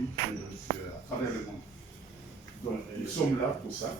l'Afrique, à travers le monde. Donc nous sommes là pour ça.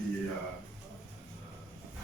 Et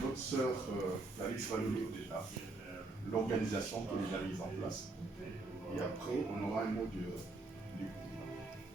notre sœur Clarisse va nous dire déjà l'organisation qui est déjà mise en place. Et après, on aura un mot du président.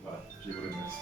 Voilà, je vous remercie.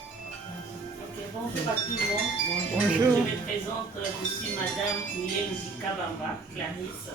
Okay, bonjour à tout le monde. Bonjour. Je me présente, je suis Madame Niemzi Kabamba, Clarisse.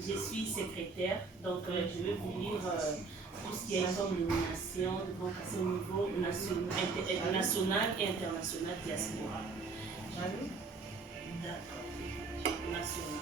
Je suis secrétaire, donc je vais vous lire tout ce qui est comme nomination au niveau national et international diaspora. D'accord. National.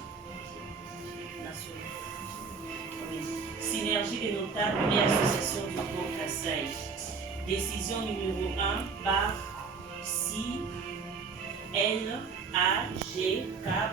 Oui. Synergie des notables et associations du Grand Kassai. Décision numéro 1 par CI NAGK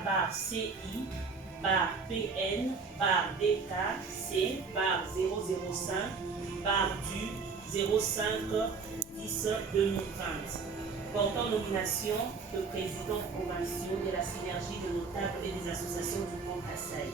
par CI par PN par DKC par 005 par du 05 10 2020. Portant nomination de président provinciaux de la synergie de notables et des associations du Grand Kassai.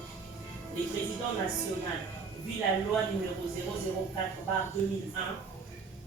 Les présidents nationaux, vu la loi numéro 004 par 2001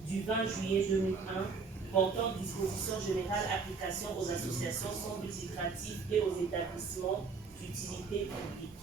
du 20 juillet 2001 portant dispositions générales application aux associations sans but lucratif et aux établissements d'utilité publique.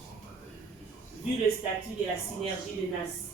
Vu le statut de la synergie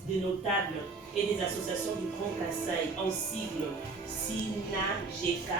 des notables et des associations du Grand Kassai en sigle SINAGK,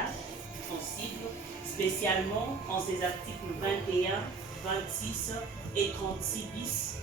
en sigle, spécialement en ses articles 21, 26 et 36 bis,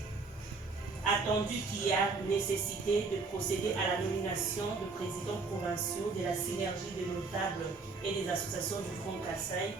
attendu qu'il y a nécessité de procéder à la nomination de présidents provinciaux de la synergie des notables et des associations du Grand Kassai,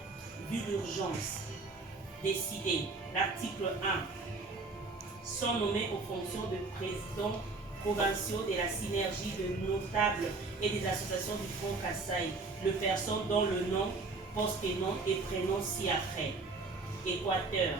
vu l'urgence, décidé, l'article 1, sont nommés aux fonctions de présidents provinciaux de la synergie de notables et des associations du Grand Kassai, le personne dont le nom, post-nom et prénom ci-après. Équateur,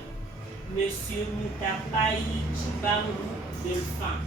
Monsieur Mutapai Chibangu Delphin.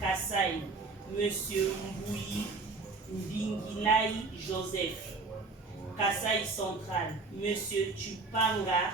Kassai, Monsieur Mbouyi Mbingilai Joseph. Kassai Central, Monsieur Tupanga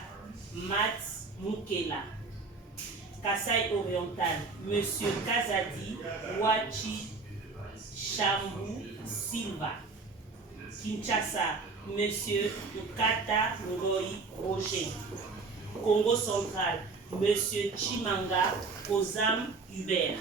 Mats Mukela. Kassai Oriental, Monsieur Kazadi Wachi Chambu Silva. Kinshasa, Monsieur Nkata Ngoi Roger. Congo Central, Monsieur Chimanga Kozam Hubert.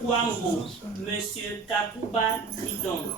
Kwango, Monsieur Kakuba Tridon.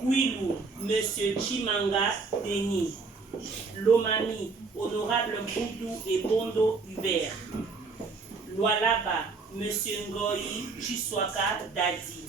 Kwilu, Monsieur Chimanga Denis. Lomami, Honorable Boudou et Bondo Hubert. Lualaba, Monsieur Ngoi Chiswaka Dadi.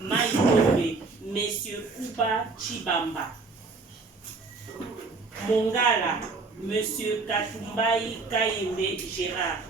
Maïkobe, Monsieur Kuba Chibamba. Mongala, Monsieur Katumbai Kaimbe Gérard.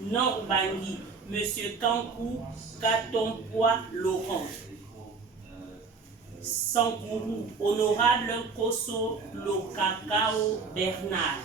Norbangi, Monsieur Kankou Katompois Laurent. Sankourou, Honorable Koso Lokakao Bernard.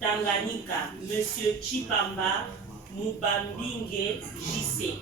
Tanganyika, Monsieur Chipamba Mubambinge JC.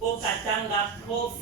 Okatanga, Prof.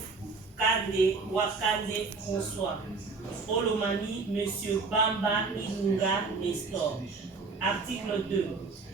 Kande Wakande François. Olomani, Monsieur Bamba Ilunga Nestor. Article 2.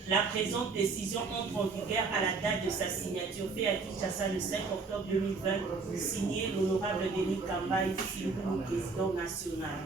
La présente décision entre en vigueur à la date de sa signature faite à Kinshasa le 5 octobre 2020, signé l'honorable Denis Kambaï Simbou, président national.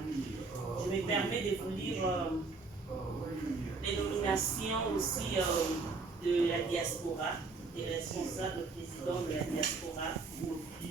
Je me permets de vous lire les nominations aussi de la diaspora, des responsables présidents de la diaspora.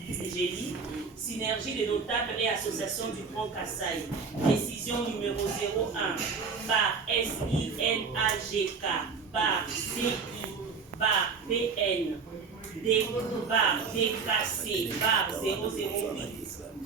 J'ai dit synergie des notables et associations du Grand Kassai. Décision numéro 01 par SINAGK, par CI, par PN, par DKC, par 008,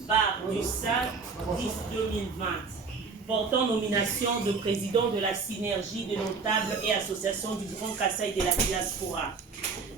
par du 5 10 2020. Portant nomination de président de la synergie des notables et associations du Grand Kassai de la diaspora.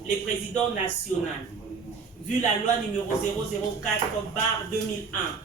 Les présidents nationaux. Vu la loi numéro 004/2001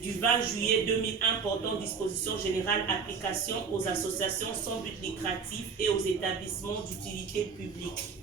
du 20 juillet 2001 portant dispositions générales application aux associations sans but lucratif et aux établissements d'utilité publique.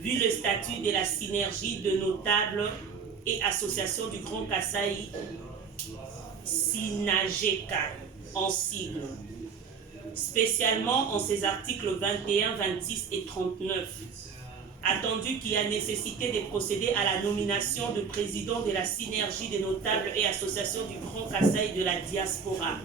Vu le statut de la synergie de notables et associations du Grand Kassai, SINAGK en sigle, spécialement en ses articles 21, 26 et 39. attendu qu'il y a nécessité de procéder à la nomination de président de la synergie des notables et associations du Grand Kasaï de la diaspora.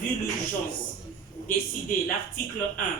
Vu l'urgence, décidé, l'article 1,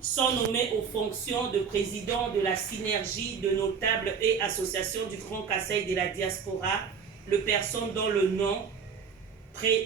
sont nommés aux fonctions de président de la synergie de notables et associations du Grand Kasaï de la diaspora, le personne dont le nom,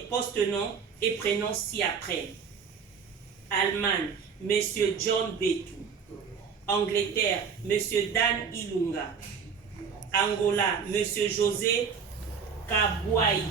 poste-nom et prénom ci-après. Allemagne, M. John Betu. Angleterre, M. Dan Ilunga. Angola, M. José Kabouaï.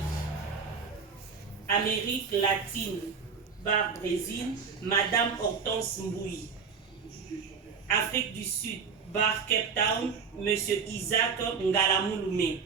Amérique latine, bar Brésil, Madame Hortense Mbouyi. Afrique du Sud, bar Cape Town, M. Isaac Ngalamouloumé.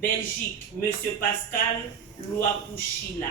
Belgique, M. Pascal Louakouchila.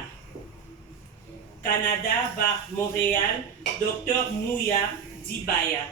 Canada, bar Montréal, Dr Mouya Dibaya.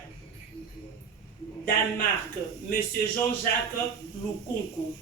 Danemark, M. Jean-Jacques Lukunku.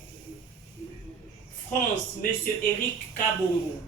France, M. Eric Kabongo.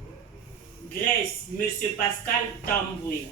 Grèce, M. Pascal Tamboué.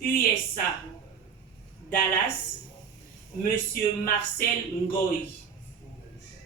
USA, Dallas, M. Marcel Ngoy.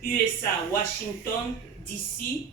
USA, Washington, D.C.,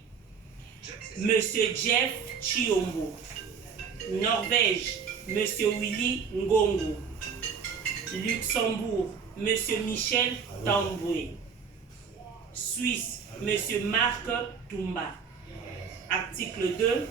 M. Jeff Chiombo. Norvège, M. Willy Ngongo. Luxembourg, M. Michel Tamboué. Suisse, M. Marc Toumba. Article 2.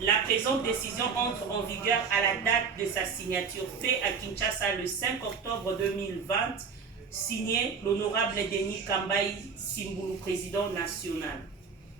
La présente décision entre en vigueur à la date de sa signature, fait à Kinshasa le 5 octobre 2020, signé l'honorable Denis Kambaï Simboulou, président national.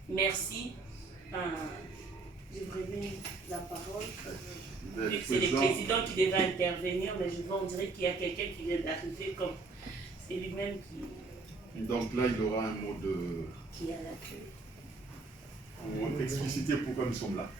Merci. Je vous remets la parole. Vu que c'est le président qui devait intervenir, mais je vois, on dirait qu'il y a quelqu'un qui vient d'arriver, comme c'est lui-même qui... Donc là, il aura un mot de... Qui a la queue. Pour expliciter pourquoi nous sommes là.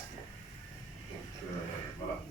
Donc voilà,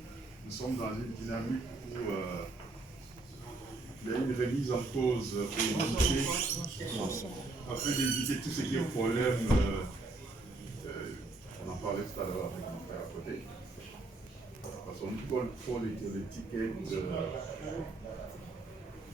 nous sommes dans une dynamique où il y a une remise en cause afin d'éviter tout ce qui est problème. On en parlait tout à l'heure avec mon frère à côté. Parce qu'on faut l'étiquette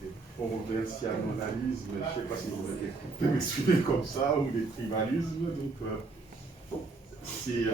des provincialismes, je ne sais pas si vous pouvez m'exprimer comme ça, ou des tribalismes. Donc, c'est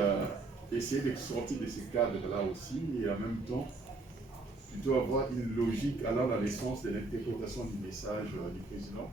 essayer de sortir de ces cadres-là aussi, et en même temps, plutôt avoir une logique allant dans l'essence de l'interprétation du message du président,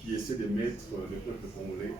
qui essaie de mettre le peuple congolais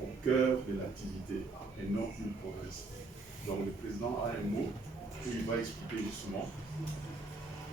au cœur de l'activité et non une province. Donc le président a un mot où il va expliquer justement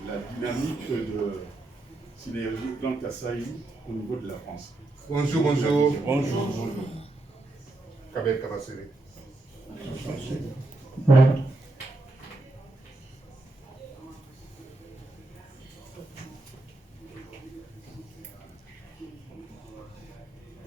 la dynamique de synergie Grand Kasaï au niveau de la France. Bonjour, bonjour. Bonjour, bonjour. Kabel Kabasere.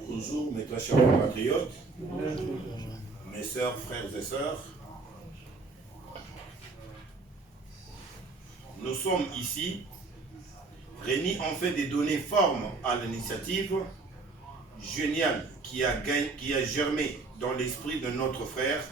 Bonjour mes très chers compatriotes, mes sœurs, frères et sœurs. Nous sommes ici réunis en fait de donner forme à l'initiative géniale qui a germé dans l'esprit de notre frère,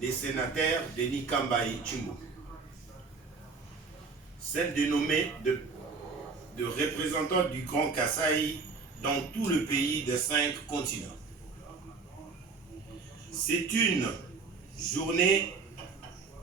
le sénateur Denis Kambaï Tshimbo. Celle de nommer de représentants du Grand Kasaï dans tout le pays des 5 continents. C'est une journée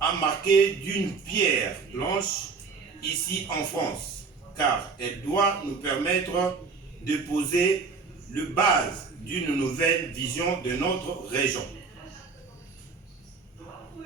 à marquer d'une pierre blanche ici en France, car elle doit nous permettre de poser le base d'une nouvelle vision de notre région.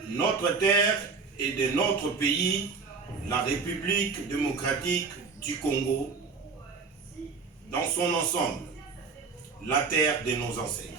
Notre terre et de notre pays, la République démocratique du Congo, dans son ensemble, la terre de nos ancêtres.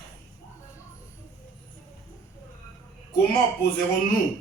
Comment poserons-nous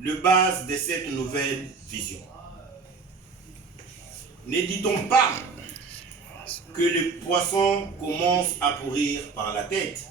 le base de cette nouvelle vision? Ne dit-on pas que le poisson commence à pourrir par la tête?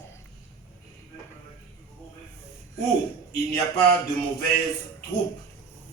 Où il n'y a pas de mauvaises troupes,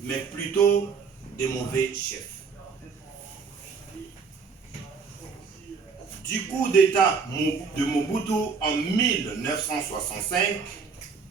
mais plutôt de mauvais chefs. Du coup d'État de Mobutu en 1965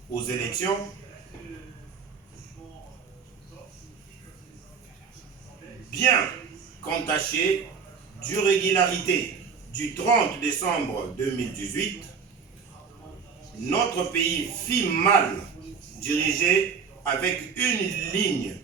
aux élections, bien qu'entaché d'irrégularité du 30 décembre 2018, notre pays fit mal dirigé avec une ligne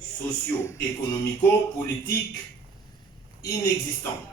socio-économico-politique inexistante.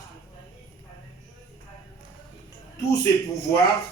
Tous ces pouvoirs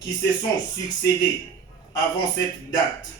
qui se sont succédés avant cette date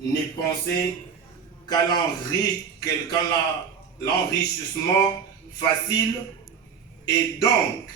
n'est pensé qu'à l'enrichissement facile et donc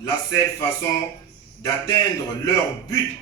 la seule façon d'atteindre leur but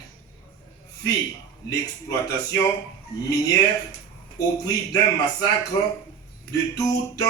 fut l'exploitation minière au prix d'un massacre de toutes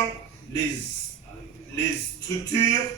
les structures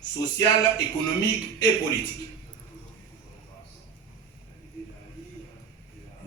sociales, économiques et politiques.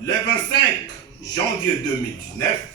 Le 25 janvier 2019,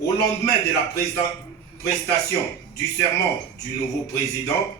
au lendemain de la prestation du serment du nouveau président,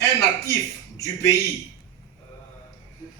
un natif du pays,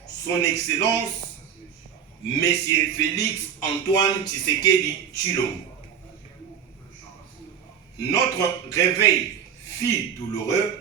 son Excellence, M. Félix Antoine Tshisekedi Tshilombo. Notre réveil fut douloureux,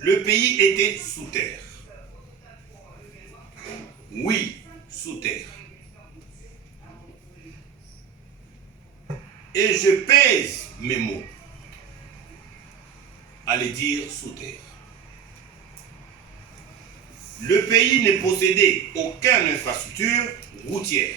le pays était sous terre. Oui, sous terre. Et je pèse mes mots à les dire sous terre. Le pays ne possédait aucune infrastructure routière,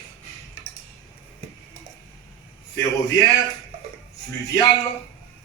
ferroviaire, fluviale,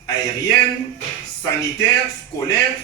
aérienne, sanitaire, scolaire,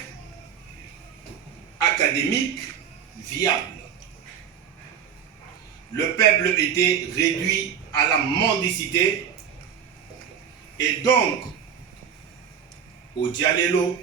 académique, viable. Le peuple était réduit à la mendicité et donc au dialélo,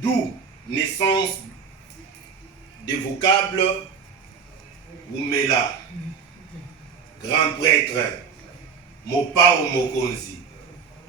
d'où naissance des vocables Oumela, grand prêtre, Mopao Mokonzi,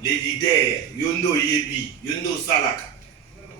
les leaders, Yondo Yebi, Yondo Salaka,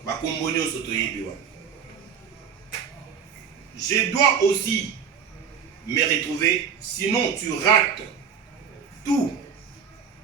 Bakumbonyo Soto Yebiwa. Je dois aussi me retrouver, sinon tu rates tout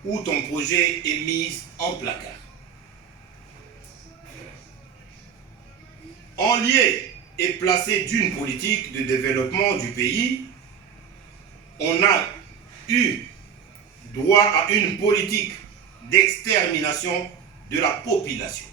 ou ton projet est mis en placard. En lieu et placé d'une politique de développement du pays, on a eu droit à une politique d'extermination de la population.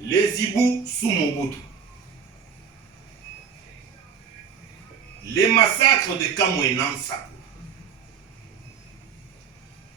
Les Ibu sous Mobutu, les massacres de Kamouenan Sako,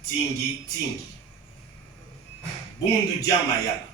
Tingi Tingi, Bundu Djamayala,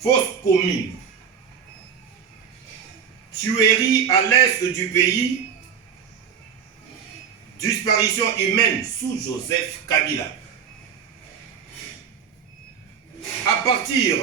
fausse commune, tuerie à l'est du pays, disparition humaine sous Joseph Kabila. À partir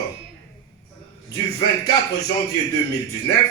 du 24 janvier 2019,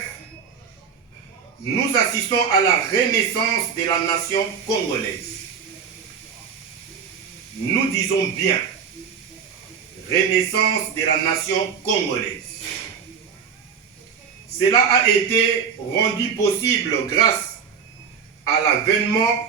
nous assistons à la renaissance de la nation congolaise. Nous disons bien renaissance de la nation congolaise. Cela a été rendu possible grâce à l'avènement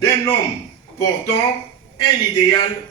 d'un homme portant un idéal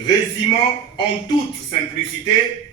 résumant en toute simplicité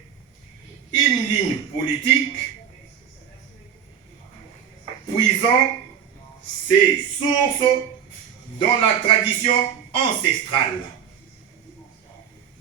une ligne politique puisant ses sources dans la tradition ancestrale.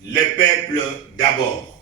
Le peuple d'abord.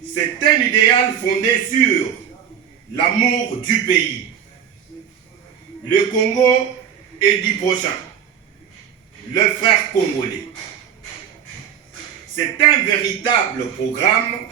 C'est un idéal fondé sur l'amour du pays, le Congo et du prochain, le frère congolais. C'est un véritable programme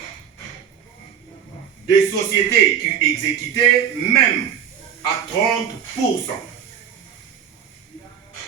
de société qui exécutait même à 30%.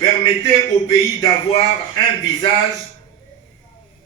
Permettait au pays d'avoir un visage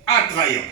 attrayant.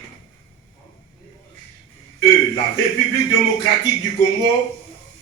La République démocratique du Congo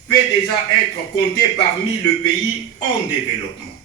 peut déjà être comptée parmi les pays en développement.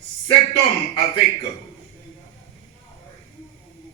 Cet homme avec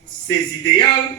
ses idéaux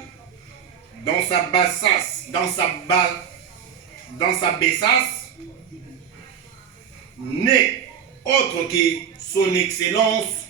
dans sa besace, n'est autre que son Excellence,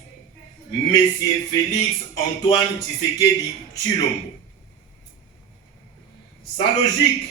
Monsieur Félix Antoine Tshisekedi Tshilombo. Sa logique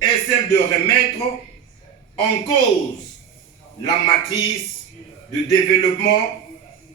est celle de remettre en cause la matrice de développement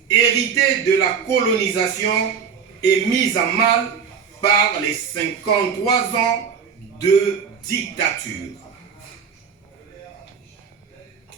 héritée de la colonisation et mise à mal par les 53 ans de dictature.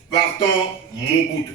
Partant Mobutu.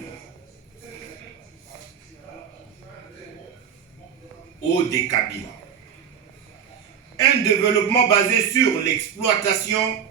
Au Kabila. Un développement basé sur l'exploitation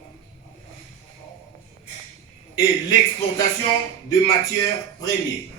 et l'exportation de matières premières.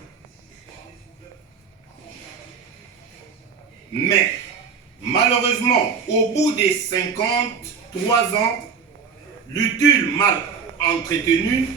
Mais malheureusement, au bout des 53 ans, l'utile mal entretenu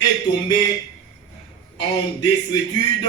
est tombé en désuétude,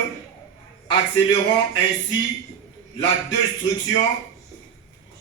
accélérant ainsi la destruction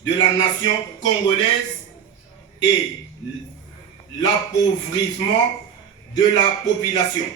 de la nation congolaise et l'appauvrissement de la population.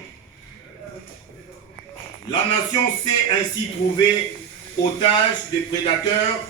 La nation s'est ainsi trouvée otage des prédateurs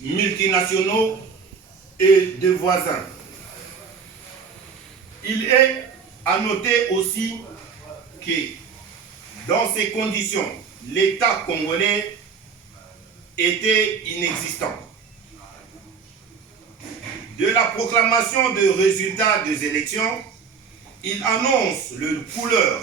multinationaux et de voisins. Il est à noter aussi que dans ces conditions, l'État congolais était inexistant. De la proclamation de résultats des élections, il annonce le couleur.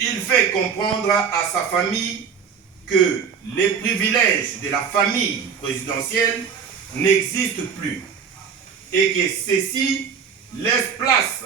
Il fait comprendre à sa famille que les privilèges de la famille présidentielle n'existent plus et que ceci laisse place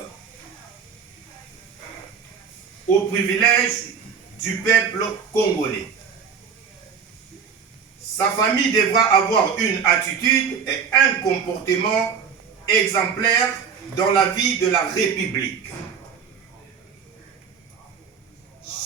aux privilèges du peuple congolais. Sa famille devra avoir une attitude et un comportement exemplaire dans la vie de la République.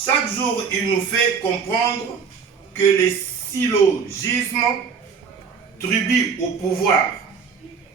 Chaque jour, il nous fait comprendre que les syllogismes, tribu au pouvoir,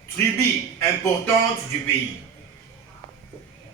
tribu importante du pays,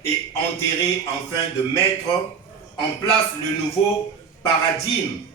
et enterré afin de mettre en place le nouveau paradigme.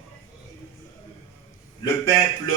Le peuple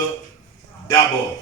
d'abord.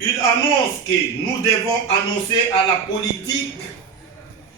Il annonce que nous devons annoncer à la politique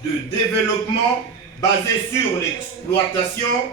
de développement basée sur l'exploitation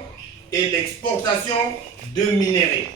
et l'exportation de minerais.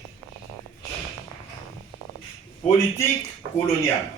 Politique coloniale.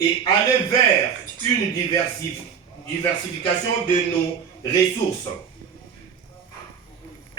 Et aller vers une diversification de nos ressources.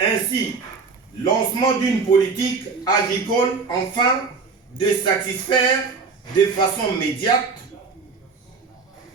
Ainsi, lancement d'une politique agricole afin de satisfaire de façon immédiate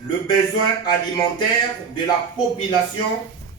le besoin alimentaire de la population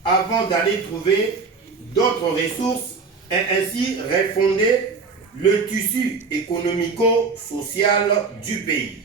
avant d'aller trouver d'autres ressources et ainsi refonder le tissu économico-social du pays.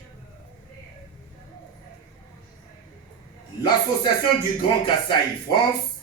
L'association du Grand Kasaï France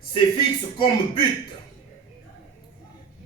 se fixe comme but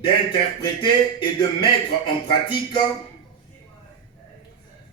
d'interpréter et de mettre en pratique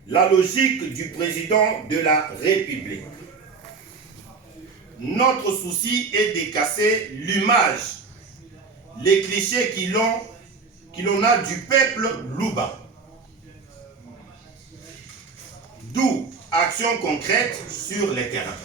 la logique du président de la République. Notre souci est de casser l'image, les clichés qu'il en a du peuple Luba. D'où action concrète sur le terrain.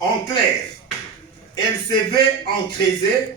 En clair, elle se veut en creuser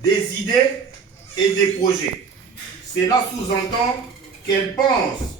des idées et des projets. Cela sous-entend qu'elle pense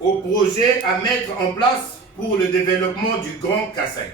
aux projets à mettre en place pour le développement du Grand Kasaï.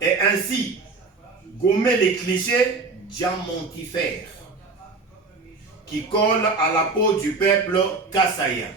Et ainsi, gommer les clichés diamantifères qui collent à la peau du peuple kassaïen.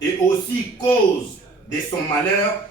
Et aussi cause de son malheur,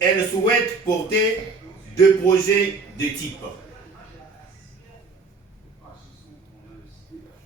elle souhaite porter deux projets de type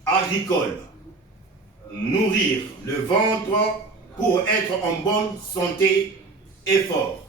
agricole, nourrir le ventre pour être en bonne santé et fort,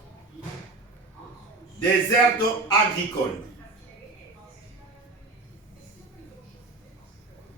des aires agricoles,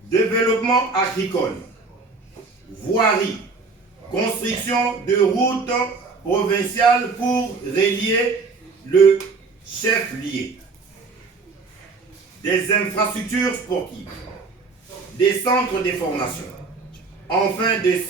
développement agricole, voirie, construction de routes provinciales pour relier le chef-lieu, des infrastructures sportives, des centres de formation, enfin de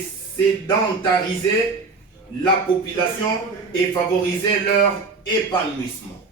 sédentariser la population et favoriser leur épanouissement.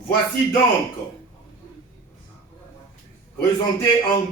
Voici donc présenté en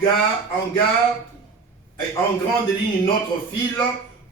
grande ligne notre fil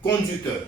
conducteur.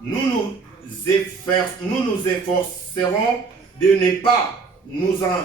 Nous nous efforcerons de ne pas nous en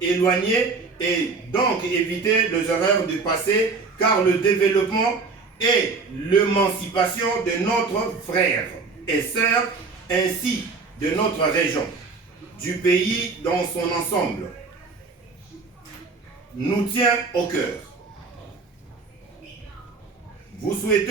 éloigner et donc éviter les erreurs du passé, car le développement et l'émancipation de notre frère et sœurs, ainsi de notre région, du pays dans son ensemble, nous tient au cœur. Vous souhaite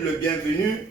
le bienvenu.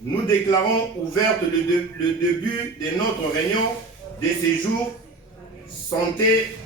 Nous déclarons ouverte le début de notre réunion de séjour. Santé,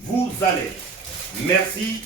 vous allez. Merci.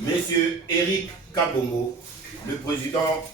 Monsieur Eric Kabongo, le président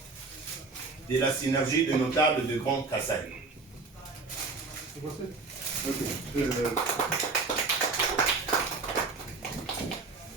de la synergie de notables de Grand Kassai.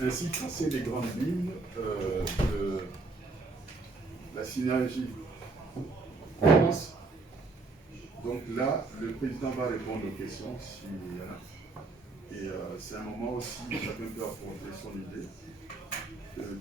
Ainsi tracé les grandes lignes de la synergie France. Donc là, le président va répondre aux questions s'il y en a. Et c'est un moment aussi où chacun peut apporter son idée.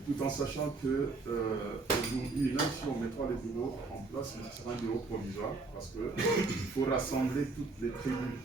Tout en sachant que aujourd'hui, même si on mettra les bureaux en place, mais ce sera un bureau provisoire parce qu'il faut rassembler toutes les tribus.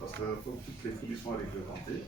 Parce qu'il faut que toutes les tribus soient représentées.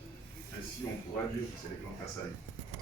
Ainsi, on pourra dire que c'est les Grands Kassai.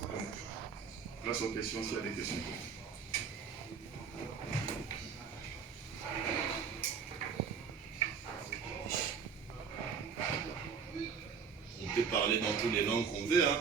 Donc, place aux questions s'il y a des questions. On peut parler dans toutes les langues qu'on veut, hein.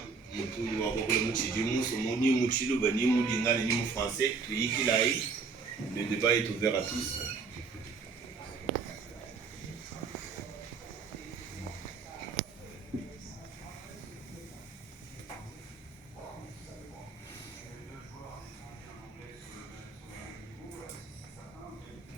Le débat est ouvert à tous.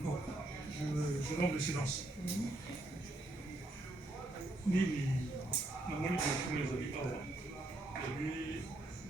Bon, je romps le silence. Mimi, normalement, il faut les amis avant. Et puis,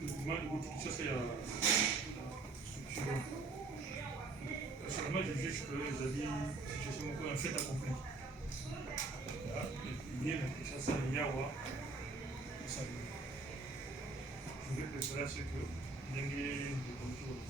le mouvement de l'autre, ça c'est la structure. Personnellement, je juge que les amis, je suis encore un fait accompli. Et bien, ça c'est Yawa. Je vais préférer à ce que les gens de contrôle,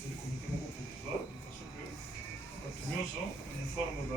c'est le comité provisoire, de façon que nous sommes une forme de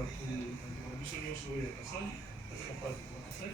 mission et Kassai, parce qu'on parle de Kassai.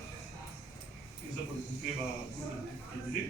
Ils ont découpé ma groupe de délai.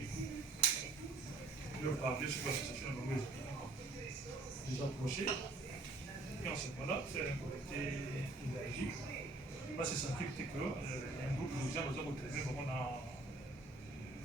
Ils ont parlé sur l'association de l'Ouest. Ils ont approché. Et en ce moment-là, c'est un comité élargi. Là, c'est ça qui fait qu'il y a un groupe de gens qui ont retrouvé vraiment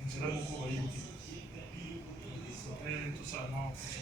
c'est là beaucoup de tout ça, non, c'est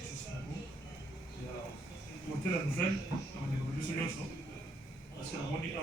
pour la nouvelle, on est revenu sur le parce que on dit qu'il y a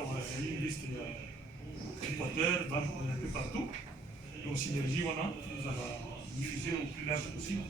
une liste d'Équateur, un peu partout. Donc, synergie, on a, nous allons diffuser au plus large possible.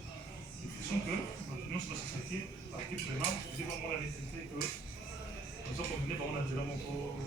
De façon que nous, c'est la société, partie prenante, c'est vraiment la nécessité que nous avons combiné par on a déjà mon corps.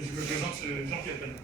Je me présente Jean-Pierre Bell.